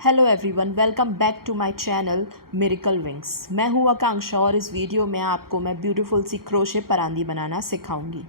Hello everyone, welcome back to my channel Miracle Wings. मैं हूँ आकांक्षा और इस वीडियो में आपको मैं ब्यूटीफुल सी क्रोशे परांदी बनाना सिखाऊंगी।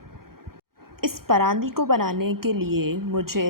इस परांदी को बनाने के लिए मुझे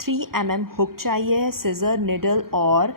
3 mm हुक चाहिए, सिज़र, निडल और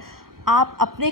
आप अपने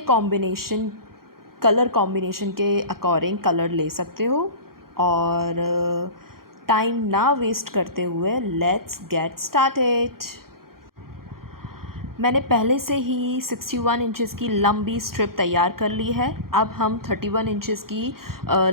कलर कॉम्बिनेशन के अकॉर्डिंग कलर ले सकते हो। और टाइम ना वेस्ट करते हुए लेट्स गेट स्टार्टेड। मैंने पहले से ही 61 इंचेस की लंबी स्ट्रिप तैयार कर ली है। अब हम 31 इंचेस की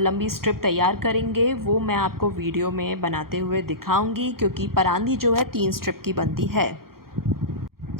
लंबी स्ट्रिप तैयार करेंगे, वो मैं आपको वीडियो में बनाते हुए दिखाऊंगी क्योंकि परांदी जो है 3 स्ट्रिप की बनती है।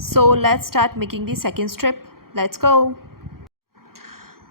So let's start making the second strip. Let's go.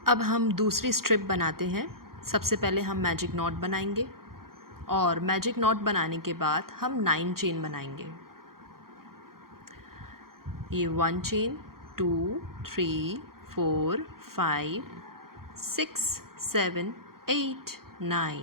अब हम दूसरी स्ट्रिप बनाते हैं। सबसे पहले हम मैजिक नॉट बनाएंगे और मैजिक नॉट बनाने के बाद हम 9 चेन बनाएंगे। ये 1 चेन, 2, 3, 4, 5, 6, 7, 8, 9।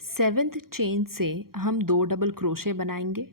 7th चेन से हम 2 डबल क्रोशे बनाएंगे।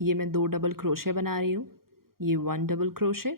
ये मैं 2 डबल क्रोशे बना रही हूँ। ये 1 डबल क्रोशे।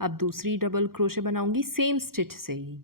अब दूसरी डबल क्रोशे बनाऊंगी सेम स्टिच से ही।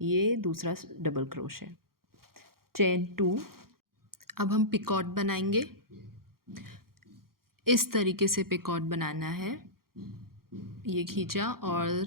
ये दूसरा डबल क्रोशे, चेन 2। अब हम पिकॉट बनाएंगे। इस तरीके से पिकॉट बनाना है। ये खींचा और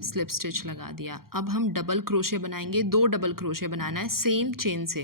स्लिप स्टिच लगा दिया। अब हम डबल क्रोशे बनाएंगे। 2 डबल क्रोशे बनाना है सेम चेन से।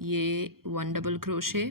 ये 1 डबल क्रोशे,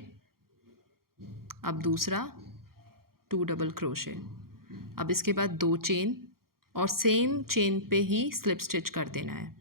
अब दूसरा 2 डबल क्रोशे। अब इसके बाद 2 चेन और सेम चेन पे ही स्लिप स्टिच कर देना है।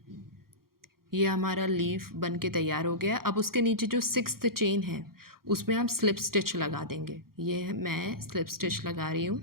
ये हमारा लीफ बन के तैयार हो गया। अब उसके नीचे जो 6th चेन है उसमें हम स्लिप स्टिच लगा देंगे। ये मैं स्लिप स्टिच लगा रही हूँ।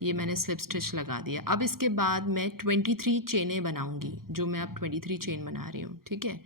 ये मैंने स्लिप स्टिच लगा दिया। अब इसके बाद मैं 23 चेनें बनाऊंगी, जो मैं अब 23 चेन बना रही हूँ। ठीक है,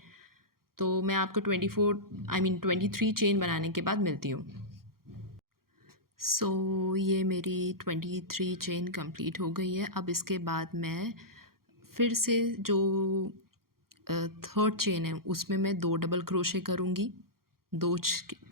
तो मैं आपको 23 चेन बनाने के बाद मिलती हूँ। सो ये मेरी 23 चेन कंप्लीट हो गई है। अब इसके बाद मैं फिर से जो 3rd चेन है उसमें मैं 2 डबल क्रोशे करूँगी। 2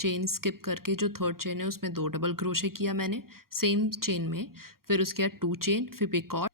चेन स्किप करके जो 3rd चेन है उसमें 2 डबल क्रोशे किया मैंने सेम चेन में। फिर उसके बाद 2 चेन, फिर पिकॉट।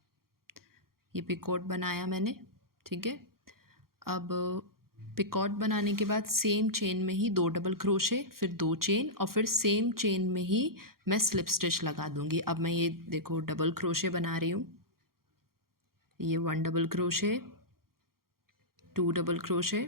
ये पिकॉट बनाया मैंने। ठीक है, अब पिकॉट बनाने के बाद सेम चेन में ही 2 डबल क्रोशे, फिर 2 चेन और फिर सेम चेन में ही मैं स्लिप स्टिच लगा दूंगी। अब मैं ये देखो डबल क्रोशे बना रही हूँ। ये 1 डबल क्रोशे, 2 डबल क्रोशे,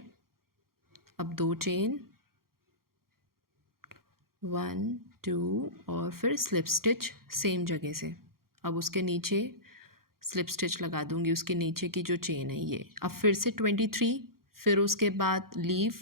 अब 2 चेन, 1, 2 और फिर स्लिप स्टिच सेम जगह से। अब उसके नीचे स्लिप स्टिच लगा दूंगी, उसके नीचे की जो चेन है ये। अब फिर से 23, फिर उसके बाद लीव,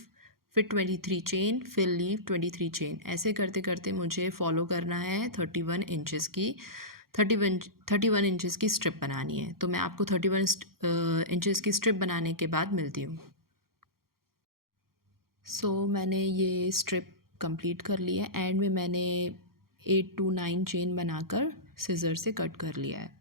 फिर 23 चेन, फिर लीव, 23 चेन। ऐसे करते करते मुझे फॉलो करना है 31 इंचेस की 31 इंचेस की स्ट्रिप बनानी है। तो मैं आपको 31 इंचेस की स्ट्रिप बनाने के बाद मिलती हूँ। सो मैंने ये स्ट्रिप कंप्लीट कर ली है। एंड में मैंने 8 to 9 चेन बनाकर सिज़र से कट कर लिया है।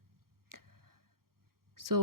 सो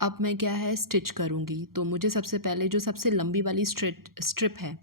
अब मैं क्या है स्टिच करूँगी। तो मुझे सबसे पहले जो सबसे लंबी वाली स्ट्रिप है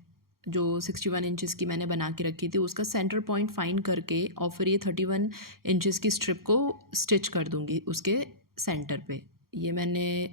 जो 61 इंचेस की मैंने बना के रखी थी, उसका सेंटर पॉइंट फाइंड करके और फिर ये 31 इंचेस की स्ट्रिप को स्टिच कर दूँगी उसके सेंटर पे। ये मैंने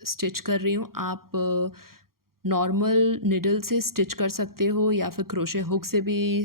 स्टिच कर रही हूँ। आप नॉर्मल निडल से स्टिच कर सकते हो या फिर क्रोशे हुक से भी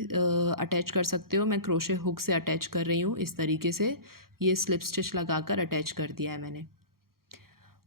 अटैच कर सकते हो। मैं क्रोशे हुक से अटैच कर रही हूँ इस तरीके से। ये स्लिप स्टिच लगाकर अटैच कर दिया है मैंने।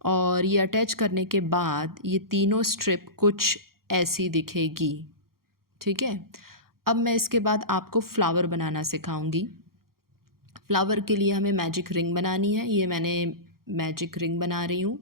और ये अटैच करने के बाद ये तीनों स्ट्रिप कुछ ऐसी दिखेगी। ठीक है, अब मैं इसके बाद आपको फ्लावर बनाना सिखाऊंगी। फ्लावर के लिए हमें मैजिक रिंग बनानी है। ये मैंने मैजिक रिंग बना रही हूँ।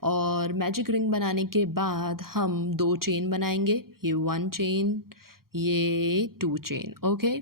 और मैजिक रिंग बनाने के बाद हम 2 चेन बनाएंगे। ये 1 चेन, ये 2 चेन। ओके,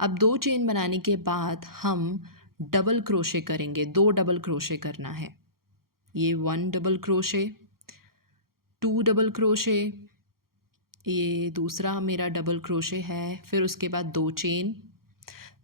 अब 2 चेन बनाने के बाद हम डबल क्रोशे करेंगे। 2 डबल क्रोशे करना है। ये 1 डबल क्रोशे, 2 डबल क्रोशे, ये दूसरा मेरा डबल क्रोशे है। फिर उसके बाद 2 चेन,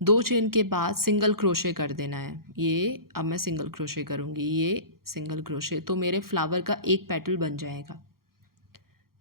2 चेन के बाद सिंगल क्रोशे कर देना है। ये अब मैं सिंगल क्रोशे करूँगी। ये सिंगल क्रोशे, तो मेरे फ्लावर का एक पेटल बन जाएगा।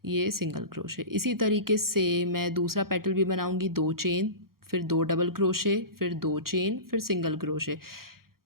ये सिंगल क्रोशे। इसी तरीके से मैं दूसरा पेटल भी बनाऊँगी। 2 चेन, फिर 2 डबल क्रोशे, फिर 2 चेन, फिर सिंगल क्रोशे।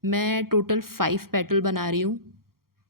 मैं टोटल 5 पेटल बना रही हूँ।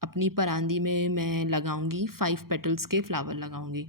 अपनी परांदी में मैं लगाऊंगी 5 पेटल्स के फ्लावर लगाऊंगी।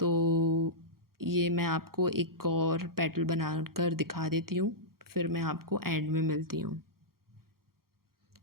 तो ये मैं आपको एक और पेटल बनाकर दिखा देती हूँ, फिर मैं आपको एंड में मिलती हूँ।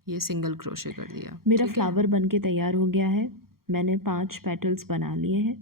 ये सिंगल क्रोशे कर दिया। मेरा ठीक है। फ्लावर बन के तैयार हो गया है। मैंने 5 पेटल्स बना लिए हैं।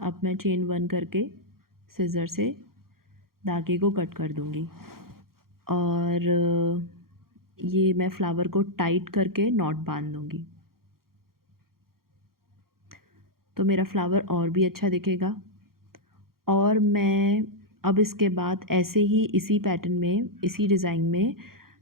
अब मैं चेन 1 करके सिज़र से धागे को कट कर दूँगी और ये मैं फ्लावर को टाइट करके नॉट बांध दूँगी, तो मेरा फ्लावर और भी अच्छा दिखेगा। और मैं अब इसके बाद ऐसे ही इसी पैटर्न में, इसी डिज़ाइन में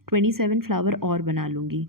27 फ्लावर और बना लूँगी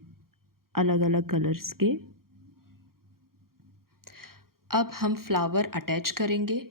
अलग अलग कलर्स के। अब हम फ्लावर अटैच करेंगे।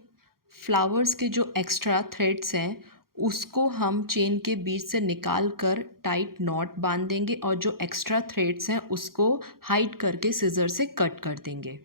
फ्लावर्स के जो एक्स्ट्रा थ्रेड्स हैं उसको हम चेन के बीच से निकाल कर टाइट नॉट बांध देंगे और जो एक्स्ट्रा थ्रेड्स हैं उसको हाइड करके सिज़र से कट कर देंगे।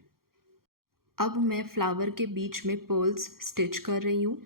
अब मैं फ्लावर के बीच में पर्ल्स स्टिच कर रही हूँ।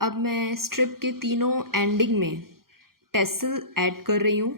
अब मैं स्ट्रिप के तीनों एंडिंग में टेसल ऐड कर रही हूँ,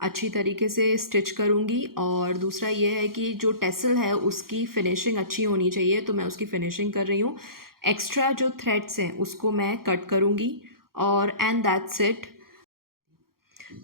अच्छी तरीके से स्टिच करूँगी। और दूसरा ये है कि जो टेसल है उसकी फिनिशिंग अच्छी होनी चाहिए, तो मैं उसकी फिनिशिंग कर रही हूँ। एक्स्ट्रा जो थ्रेड्स हैं उसको मैं कट करूँगी और and that's it.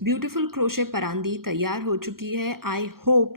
Beautiful crochet parandi तैयार हो चुकी है। आई होप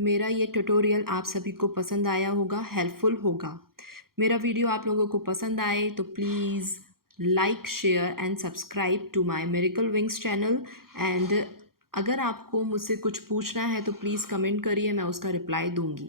मेरा ये ट्यूटोरियल आप सभी को पसंद आया होगा, हेल्पफुल होगा। मेरा वीडियो आप लोगों को पसंद आए तो please like, share and subscribe to my Miracle Wings channel. And अगर आपको मुझसे कुछ पूछना है तो प्लीज़ कमेंट करिए, मैं उसका रिप्लाई दूंगी।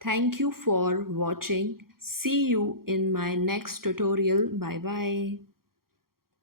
Thank you for watching. See you in my next tutorial. Bye bye.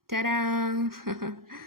Ta-da!